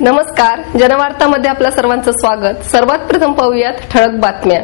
नमस्कार, जनवार्तामध्ये आपल्या सर्वांचं स्वागत। सर्वात प्रथम पाहूयात ठळक बातम्या।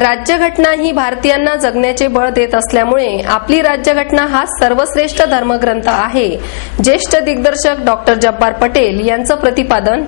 राज्यघटना ही भारतीयांना जगण्याचे बळ देत असल्यामुळे आपली राज्यघटना हा सर्वश्रेष्ठ धर्मग्रंथ आहे, ज्येष्ठ दिग्दर्शक डॉक्टर जब्बार पटेल यांचं प्रतिपादन।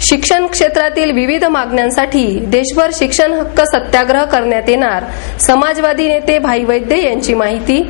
शिक्षण क्षेत्रातील विविध मागण्यांसाठी देशभर शिक्षण हक्क सत्याग्रह करण्यात येणार, समाजवादी नेते भाई वैद्य यांची माहिती।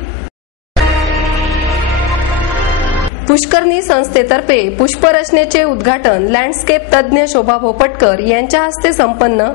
पुष्करणी संस्थेतर्फे पुष्परचनेचे उद्घाटन लँडस्केप तज्ज्ञ शोभा भोपटकर यांच्या हस्ते संपन्न।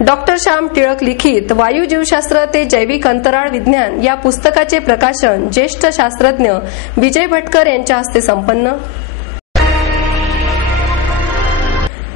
डॉक्टर श्याम टिळक लिखित वायू जीवशास्त्र ते जैविक अंतराळ विज्ञान या पुस्तकाचे प्रकाशन ज्येष्ठ शास्त्रज्ञ विजय भटकर यांच्या हस्ते संपन्न।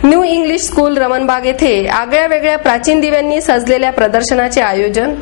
न्यू इंग्लिश स्कूल रमणबाग येथे आगळ्या वेगळ्या प्राचीन दिव्यांनी सजलेल्या प्रदर्शनाचे आयोजन।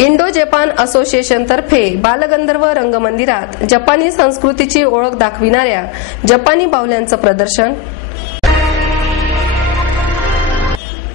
इंडो जपान असोसिएशन तर्फे बालगंधर्व रंगमंदिरात जपानी संस्कृतीची ओळख दाखविणाऱ्या जपानी बाहुल्यांचं प्रदर्शन।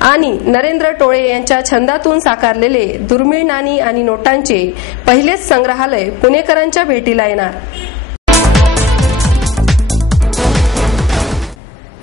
आणि नरेंद्र टोळे यांच्या छंदातून साकारलेले दुर्मिळ नाणी आणि नोटांचे पहिलेच संग्रहालय पुणेकरांच्या भेटीला येणार।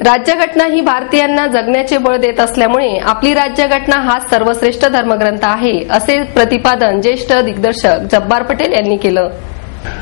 राज्यघटना ही भारतीयांना जगण्याचे बळ देत असल्यामुळे आपली राज्यघटना हा सर्वश्रेष्ठ धर्मग्रंथ आहे, असे प्रतिपादन ज्येष्ठ दिग्दर्शक जब्बार पटेल यांनी केलं।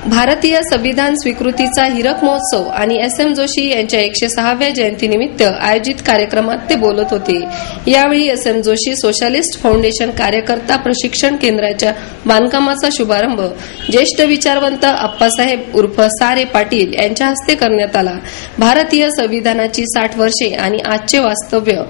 भारतीय संविधान स्वीकृतीचा हीरक महोत्सव आणि एस.एम. जोशी यांच्या 106व्या जयंतीनिमित्त आयोजित कार्यक्रमात ते बोलत होते। यावेळी एस.एम. जोशी सोशलिस्ट फाउंडेशन कार्यकर्ता प्रशिक्षण केंद्राच्या बांधकामाचा शुभारंभ ज्येष्ठ विचारवंत अप्पासाहेब उर्फ सारे पाटील यांच्या हस्ते करण्यात आला। भारतीय संविधानाची 60 वर्षे आणि आजचे वास्तव्य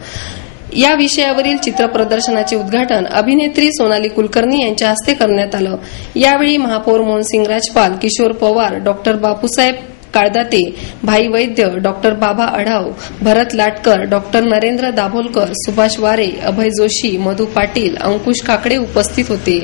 या विषयावरील चित्र प्रदर्शनाचे उद्घाटन अभिनेत्री सोनाली कुलकर्णी यांच्या हस्ते करण्यात आलं। यावेळी महापौर मोहनसिंग राजपाल, किशोर पवार, डॉक्टर बापूसाहेब काळदाते, भाई वैद्य, डॉक्टर बाबा अढाव, भरत लाटकर, डॉक्टर नरेंद्र दाभोलकर, सुभाष वारे, अभय जोशी, मधु पाटील, अंकुश काकडे उपस्थित होते।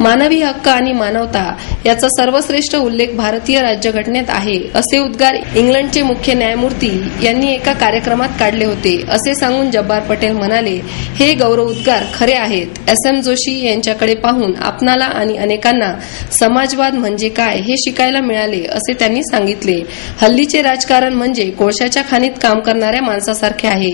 मानवी हक्क आणि मानवता याचा सर्वश्रेष्ठ उल्लेख भारतीय राज्यघटनेत आहे, असे उद्गार इंग्लंडचे मुख्य न्यायमूर्ती यांनी एका कार्यक्रमात काढले होते, असे सांगून जब्बार पटेल म्हणाले, हे गौरव उद्गार खरे आहेत। एस.एम. जोशी यांच्याकडे पाहून आपणाला आणि अनेकांना समाजवाद म्हणजे काय हे शिकायला मिळाले, असे त्यांनी सांगितले। हल्लीचे राजकारण म्हणजे कोळशाच्या खाणीत काम करणाऱ्या माणसासारखे आहे।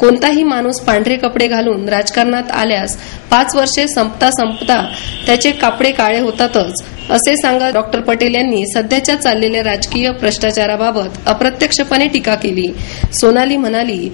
कोणताही माणूस पांढरे कपडे घालून राजकारणात आल्यास 5 वर्षे संपता त्याचे कापडे काळे होतातच, असे सांगत डॉक्टर पटेल यांनी सध्याच्या चाललेल्या राजकीय भ्रष्टाचाराबाबत अप्रत्यक्षपणे टीका केली। सोनाली म्हणाली,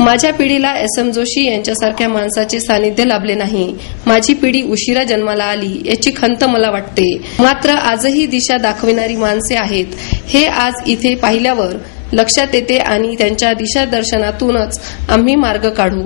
माझ्या पिढीला एस.एम. जोशी यांच्यासारख्या माणसाचे सानिध्य लाभले नाही। माझी पिढी उशिरा जन्माला आली याची खंत मला वाटते, मात्र आजही दिशा दाखविणारी माणसे आहेत हे आज इथे पाहिल्यावर लक्षात येते आणि त्यांच्या दिशादर्शनातूनच आम्ही मार्ग काढू।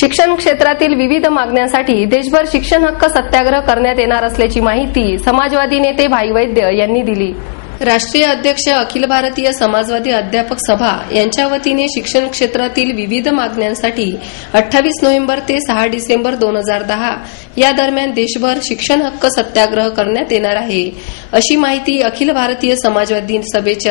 शिक्षण क्षेत्रातील विविध मागण्यांसाठी देशभर शिक्षण हक्क सत्याग्रह करण्यात येणार असल्याची माहिती समाजवादी नेते भाई वैद्य यांनी दिली। राष्ट्रीय अध्यक्ष अखिल भारतीय समाजवादी अध्यापक सभा यांच्या वतीने शिक्षण क्षेत्रातील विविध मागण्यांसाठी 28 नोव्हेंबर ते 6 डिसेंबर 2010 या दरम्यान देशभर शिक्षण हक्क सत्याग्रह करण्यात येणार आहे, अशी माहिती अखिल भारतीय समाजवादी सभेचे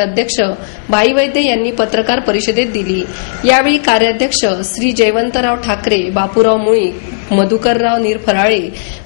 अध्यक्ष भाई वैद्य यांनी पत्रकार परिषदेत दिली। यावेळी कार्याध्यक्ष श्री जयवंतराव ठाकरे, बापूराव मुळीक, मधुकरराव निरफराळे,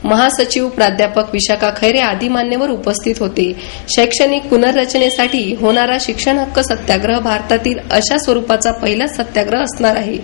महासचिव प्राध्यापक विशाखा खैरे आदी मान्यवर उपस्थित होते। शैक्षणिक पुनर्रचनेसाठी होणारा शिक्षण हक्क सत्याग्रह भारतातील अशा स्वरूपाचा पहिला सत्याग्रह असणार आहे।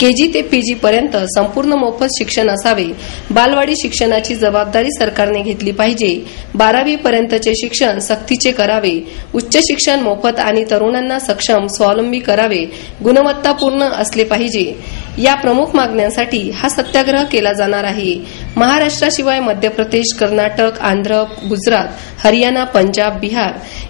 केजी ते पीजी पर्यंत संपूर्ण मोफत शिक्षण असावे, बालवाडी शिक्षणाची जबाबदारी सरकारने घेतली पाहिजे, 12वी पर्यंतचे शिक्षण सक्तीचे करावे, उच्च शिक्षण मोफत आणि तरुणांना सक्षम स्वावलंबी करावे, गुणवत्तापूर्ण असले पाहिजे, या प्रमुख मागण्यांसाठी हा सत्याग्रह केला जाणार आहे। महाराष्ट्राशिवाय मध्य प्रदेश, कर्नाटक, आंध्र, गुजरात, हरियाणा, पंजाब, बिहार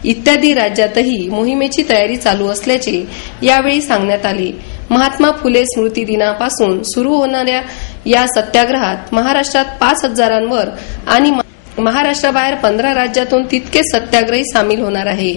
इत्यादी राज्यातही मोहिमेची तयारी चालू असल्याचे यावेळी सांगण्यात आले। महात्मा फुले स्मृती दिनापासून सुरू होणाऱ्या या सत्याग्रहात महाराष्ट्रात 5,000वर आणि महाराष्ट्राबाहेर 15 राज्यातून तितकेच सत्याग्रही सामील होणार आहे।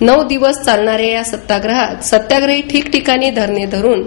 9 दिवस चालणाऱ्या या सत्याग्रहात सत्याग्रही ठिकठिकाणी धरणे धरून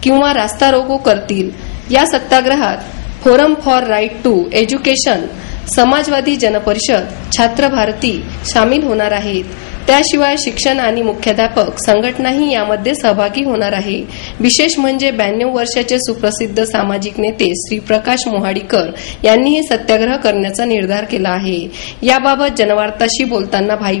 किंवा रास्ता रोको करतील। या सत्याग्रहात forum for right to education Samajwadi Janparishad, Chhatra Bharati सामील होणार आहेत. त्याशिवाय शिक्षण आणि मुख्याध्यापक संघटनाही यामध्ये सहभागी होणार आहे. विशेष म्हणजे 92 वर्षाचे सुप्रसिद्ध सामाजिक नेते श्री प्रकाश मोहाडीकर यांनीही सत्याग्रह करण्याचा निर्धार केला आहे. याबाबत जनवार्ताशी बोलताना भाई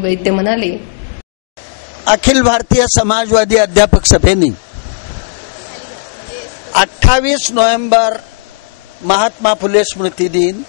वैद्य म्हणाले, अखिल भारतीय समाजवादी अध्यापक सभेने 28 नोव्हेंबर महात्मा फुले स्मृती दिन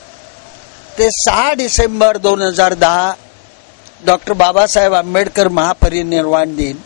ते 6 डिसेंबर 2010 डॉक्टर बाबासाहेब आंबेडकर महापरिनिर्वाण दिन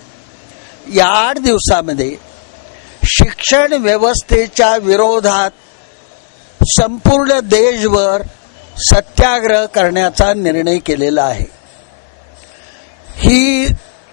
या 8 दिवसामध्ये शिक्षण व्यवस्थेच्या विरोधात संपूर्ण देशभर सत्याग्रह करण्याचा निर्णय केलेला आहे. ही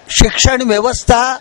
शिक्षण व्यवस्था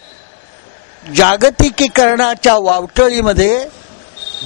जागतिकीकरणाच्या वावटळीमध्ये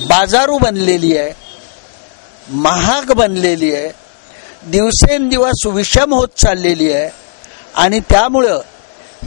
बाजारू बनलेली आहे, महाग बनलेली आहे, दिवसेंदिवस विषम होत चाललेली आहे. आणि त्यामुळं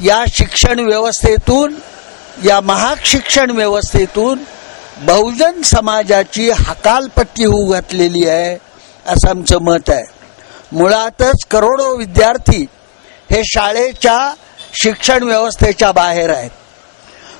या शिक्षण व्यवस्थेतून, या महाग शिक्षण व्यवस्थेतून बहुजन समाजाची हकालपट्टी होऊ घातलेली आहे असं आमचं मत आहे. मुळातच करोडो विद्यार्थी हे शाळेच्या शिक्षण व्यवस्थेच्या बाहेर आहेत.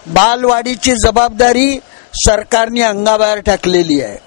बालवाडीची जबाबदारी सरकारने अंगाबाहेर टाकलेली आहे.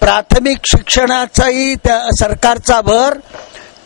प्राथमिक शिक्षणाचाही त्या सरकारचा भर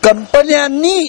कंपन्यांनी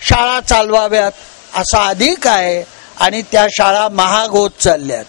शाळा चालवाव्यात असा अधिक आहे आणि त्या शाळा महाग होत चालल्यात.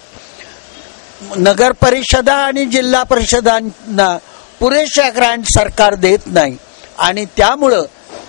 नगर परिषदा आणि जिल्हा परिषदांना पुरेशा ग्रांट सरकार देत नाही आणि त्यामुळं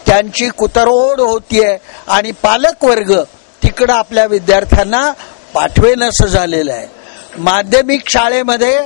त्यांची कुतरहोड होतीये आणि पालक वर्ग तिकडं आपल्या विद्यार्थ्यांना पाठवेनसं झालेलं आहे. माध्यमिक शाळेमध्ये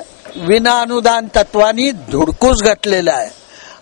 विना अनुदान तत्वानी धुडकूस घातलेला आहे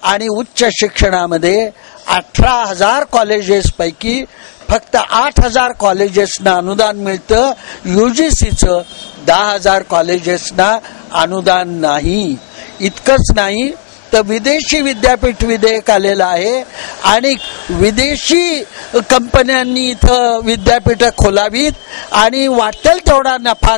आणि उच्च शिक्षणामध्ये 18,000 कॉलेजेस पैकी फक्त 8,000 कॉलेजेसना अनुदान मिळतं. UGCचं 10,000 कॉलेजेसना अनुदान नाही. इतकंच नाही तर विदेशी विद्यापीठ विधेयक आलेलं आहे आणि विदेशी कंपन्यांनी इथं विद्यापीठं खोलावीत आणि वाटेल तेवढा नफा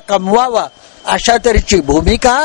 कमवावा अशा तऱ्हेची भूमिका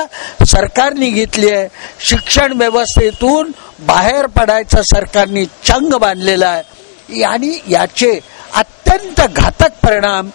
सरकारने घेतली आहे. शिक्षण व्यवस्थेतून बाहेर पडायचा सरकारने चंग बांधलेला आहे आणि याचे अत्यंत घातक परिणाम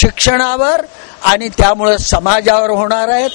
शिक्षणावर आणि त्यामुळे समाजावर होणार आहेत.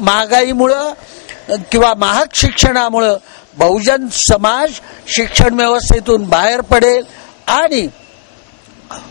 महागाईमुळं किंवा महाग शिक्षणामुळं बहुजन समाज शिक्षण व्यवस्थेतून बाहेर पडेल आणि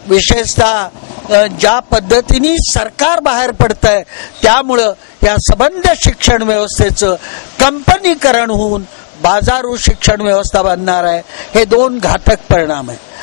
विशेषतः ज्या पद्धतीने सरकार बाहेर पडतंय त्यामुळं या सबंध शिक्षण व्यवस्थेचं कंपनीकरण होऊन बाजारू शिक्षण व्यवस्था बनणार आहे. हे 2 घातक परिणाम आहेत.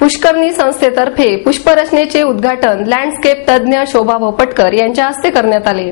पुष्करणी संस्थेतर्फे पुष्परचनेचे उद्घाटन लँडस्केप तज्ज्ञ शोभा भोपटकर यांच्या हस्ते करण्यात आले.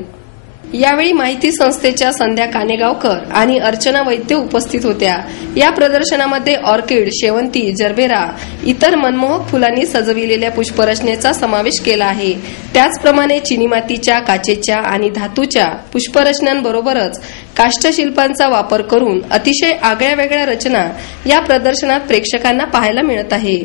यावेळी माहिती संस्थेच्या संध्या कानेगावकर आणि अर्चना वैद्य उपस्थित होत्या. या प्रदर्शनामध्ये ऑर्किड, शेवंती, जरबेरा इतर मनमोहक फुलांनी सजविलेल्या पुष्परचनेचा समावेश केला आहे. त्याचप्रमाणे चिनीमातीच्या, काचेच्या आणि धातूच्या पुष्परचनांबरोबरच काष्ठशिल्पांचा वापर करून अतिशय आगळ्यावेगळ्या रचना या प्रदर्शनात प्रेक्षकांना पाहायला मिळत आहे.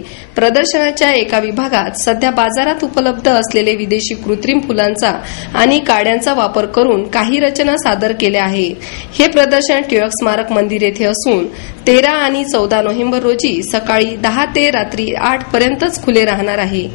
प्रदर्शनाच्या एका विभागात सध्या बाजारात उपलब्ध असलेले विदेशी कृत्रिम फुलांचा आणि काड्यांचा वापर करून काही रचना सादर केल्या आहेत. हे प्रदर्शन टिळक स्मारक मंदिर येथे असून 13 आणि 14 नोव्हेंबर रोजी सकाळी 10 ते रात्री 8 पर्यंतच खुले राहणार आहे.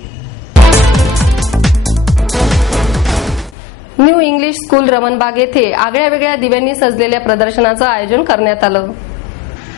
न्यू इंग्लिश स्कूल रमणबाग येथे आगळ्या वेगळ्या दिव्यांनी सजलेल्या प्रदर्शनाचं आयोजन करण्यात आलं.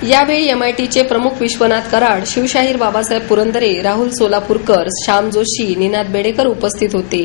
यावेळी MITचे प्रमुख विश्वनाथ कराड, शिवशाहीर बाबासाहेब पुरंदरे, राहुल सोलापूरकर, श्याम जोशी, निनाद बेडेकर उपस्थित होते.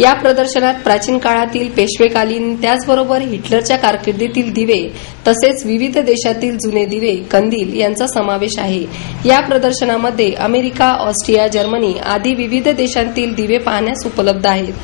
या प्रदर्शनात प्राचीन काळातील पेशवेकालीन त्याचबरोबर हिटलरच्या कारकिर्दीतील दिवे तसेच विविध देशातील जुने दिवे, कंदील यांचा समावेश आहे. या प्रदर्शनामध्ये अमेरिका, ऑस्ट्रिया, जर्मनी आदी विविध देशांतील दिवे पाहण्यास उपलब्ध आहेत.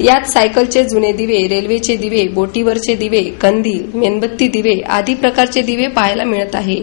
यात सायकलचे जुने दिवे, रेल्वेचे दिवे, बोटीवरचे दिवे, कंदील, मेणबत्ती दिवे आदी प्रकारचे दिवे पाहायला मिळत आहे.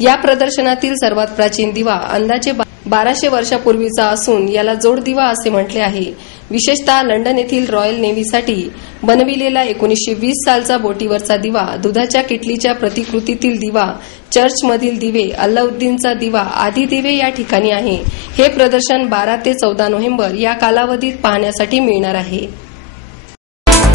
या प्रदर्शनातील सर्वात प्राचीन दिवा अंदाजे 1200 वर्षापूर्वीचा असून याला जोडदिवा असे म्हटले आहे. विशेषतः लंडन येथील रॉयल नेव्हीसाठी बनविलेला 1920 सालचा बोटीवरचा दिवा, दुधाच्या किटलीच्या प्रतिकृतीतील दिवा, चर्चमधील दिवे, अल्लाउद्दीनचा दिवा आदी दिवे या ठिकाणी आहे. हे प्रदर्शन 12 ते 14 नोव्हेंबर या कालावधीत पाहण्यासाठी मिळणार आहे.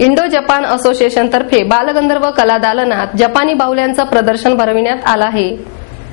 इंडो जपान असोसिएशन तर्फे बालगंधर्व कला दालनात जपानी बाहुल्यांचं प्रदर्शन भरविण्यात आलं आहे.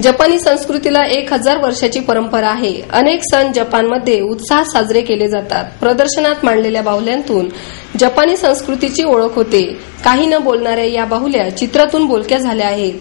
जपानी संस्कृतीला 1000 वर्षाची परंपरा आहे. अनेक सण जपानमध्ये उत्साहात साजरे केले जातात. प्रदर्शनात मांडलेल्या बाहुल्यांतून जपानी संस्कृतीची ओळख होते. काही न बोलणाऱ्या या बाहुल्या चित्रातून बोलक्या झाल्या आहेत.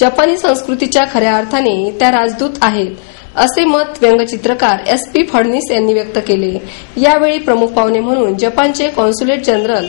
जपानी संस्कृतीच्या खऱ्या अर्थाने त्या राजदूत आहेत, असे मत व्यंगचित्रकार SP फडणीस यांनी व्यक्त केले. यावेळी प्रमुख पाहुणे म्हणून जपानचे कॉन्सुलेट जनरल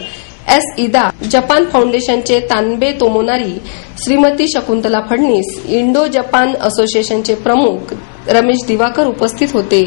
इदा, जपान फाउंडेशनचे तानबे तोमोनारी, श्रीमती शकुंतला फडणीस, इंडो जपान असोसिएशनचे प्रमुख रमेश दिवाकर उपस्थित होते.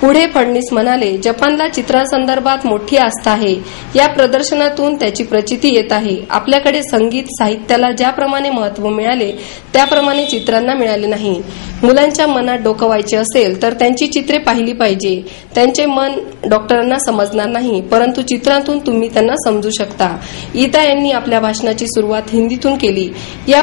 पुढे फडणीस म्हणाले, जपानला चित्रासंदर्भात मोठी आस्था आहे. या प्रदर्शनातून त्याची प्रचिती येत आहे. आपल्याकडे संगीत साहित्याला ज्याप्रमाणे महत्त्व मिळाले त्याप्रमाणे चित्रांना मिळाले नाही. मुलांच्या मनात डोकवायचे असेल तर त्यांची चित्रे पाहिली पाहिजे. त्यांचे मन डॉक्टरांना समजणार नाही, परंतु चित्रातून तुम्ही त्यांना समजू शकता. इदा यांनी आपल्या भाषणाची सुरुवात हिंदीतून केली. या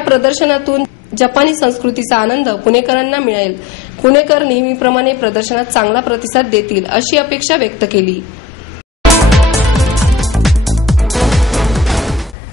प्रदर्शनातून जपानी संस्कृतीचा आनंद पुणेकरांना मिळेल. पुणेकर नेहमीप्रमाणे प्रदर्शनात चांगला प्रतिसाद देतील अशी अपेक्षा व्यक्त केली.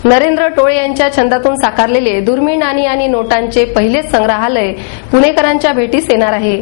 नरेंद्र टोळे यांच्या छंदातून साकारलेले दुर्मिळ नाणी आणि नोटांचे पहिलेच संग्रहालय पुणेकरांच्या भेटीस येणार आहे.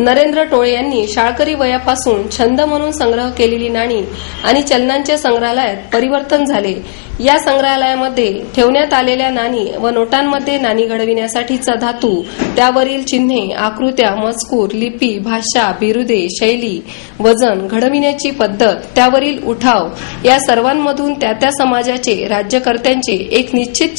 नरेंद्र टोळे यांनी शाळकरी वयापासून छंद म्हणून संग्रह केलेली नाणी आणि चलनांचे संग्रहालयात परिवर्तन झाले. या संग्रहालयामध्ये ठेवण्यात आलेल्या नाणी व नोटांमध्ये नाणी घडविण्यासाठीचा धातू, त्यावरील चिन्हे, आकृत्या, मजकूर, लिपी, भाषा, बिरुदे, शैली, वजन, घडविण्याची पद्धत, त्यावरील उठाव या सर्वांमधून त्या समाजाचे, राज्यकर्त्यांचे एक निश्चित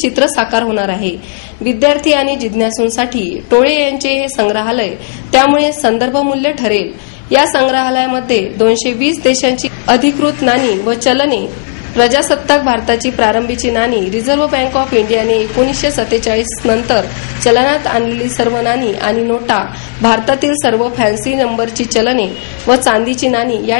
चित्र साकार होणार आहे. विद्यार्थी आणि जिज्ञासूंसाठी टोळे यांचे हे संग्रहालय त्यामुळे संदर्भ मूल्य ठरेल. या संग्रहालयामध्ये 220 देशांची अधिकृत नाणी व चलने, प्रजासत्ताक भारताची प्रारंभीची नाणी, रिझर्व्ह बँक ऑफ इंडियाने 1947 नंतर चलनात आणलेली सर्व नाणी आणि नोटा, भारतातील सर्व फॅन्सी नंबरची चलने व चांदीची नाणी या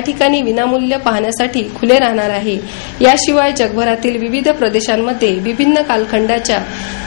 ठिकाणी विनामूल्य पाहण्यासाठी खुले राहणार आहे. याशिवाय जगभरातील विविध प्रदेशांमध्ये विभिन्न कालखंडाच्या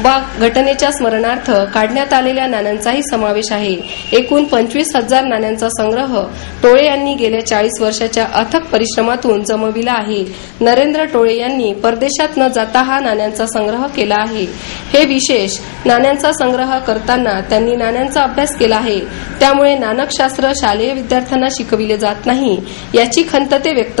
वा घटनेच्या स्मरणार्थ काढण्यात आलेल्या नाण्यांचाही समावेश आहे. एकूण 25,000 नाण्यांचा संग्रह टोळे यांनी गेल्या 40 वर्षाच्या अथक परिश्रमातून जमविला आहे. नरेंद्र टोळे यांनी परदेशात न जाता हा नाण्यांचा संग्रह केला आहे. हे विशेष. नाण्यांचा संग्रह करताना त्यांनी नाण्यांचा अभ्यास केला आहे. त्यामुळे नाणकशास्त्र शालेय विद्यार्थ्यांना शिकविले जात नाही याची खंत ते व्यक्त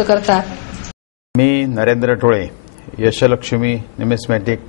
करतात. मी नरेंद्र टोळे यशलक्ष्मी न्यूमिस्मॅटिक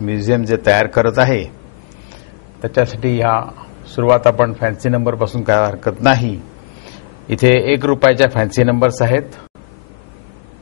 म्युझियम जे तयार करत आहे त्याच्यासाठी ह्या सुरुवात आपण फॅन्सी नंबर पासून काय हरकत नाही. इथे 1 रुपयाच्या फॅन्सी नंबर्स आहेत,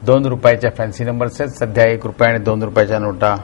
2 रुपयाच्या फॅन्सी नंबर्स आहेत. सध्या 1 रुपया आणि 2 रुपयाच्या नोटा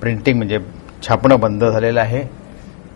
प्रिंटिंग म्हणजे छापणं बंद झालेलं आहे,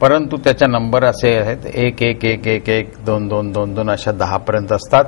परंतु त्याच्या नंबर असे आहेत 1 1 1 1 1 2 2 2 2 अशा 10 पर्यंत असतात.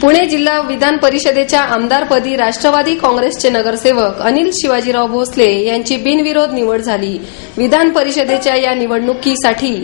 पुणे जिल्हा विधान परिषदेच्या आमदारपदी राष्ट्रवादी काँग्रेसचे नगरसेवक अनिल शिवाजीराव भोसले यांची बिनविरोध निवड झाली. विधान परिषदेच्या या निवडणुकीसाठी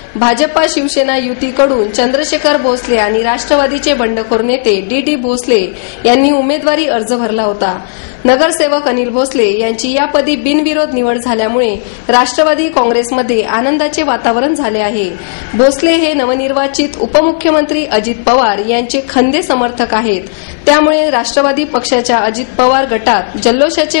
भाजपा शिवसेना युतीकडून चंद्रशेखर भोसले आणि राष्ट्रवादीचे बंडखोर नेते DD भोसले यांनी उमेदवारी अर्ज भरला होता. नगरसेवक अनिल भोसले यांची यापदी बिनविरोध निवड झाल्यामुळे राष्ट्रवादी काँग्रेसमध्ये आनंदाचे वातावरण झाले आहे. भोसले हे नवनिर्वाचित उपमुख्यमंत्री अजित पवार यांचे खंदे समर्थक आहेत. त्यामुळे राष्ट्रवादी पक्षाच्या अजित पवार गटात जल्लोषाचे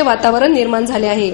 वातावरण निर्माण झाले आहे.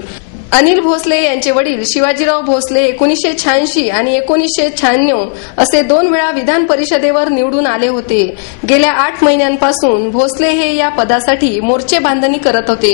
अनिल भोसले यांचे वडील शिवाजीराव भोसले 1986 आणि 1996 असे 2 वेळा विधान परिषदेवर निवडून आले होते. गेल्या 8 महिन्यांपासून भोसले हे या पदासाठी मोर्चे बांधणी करत होते.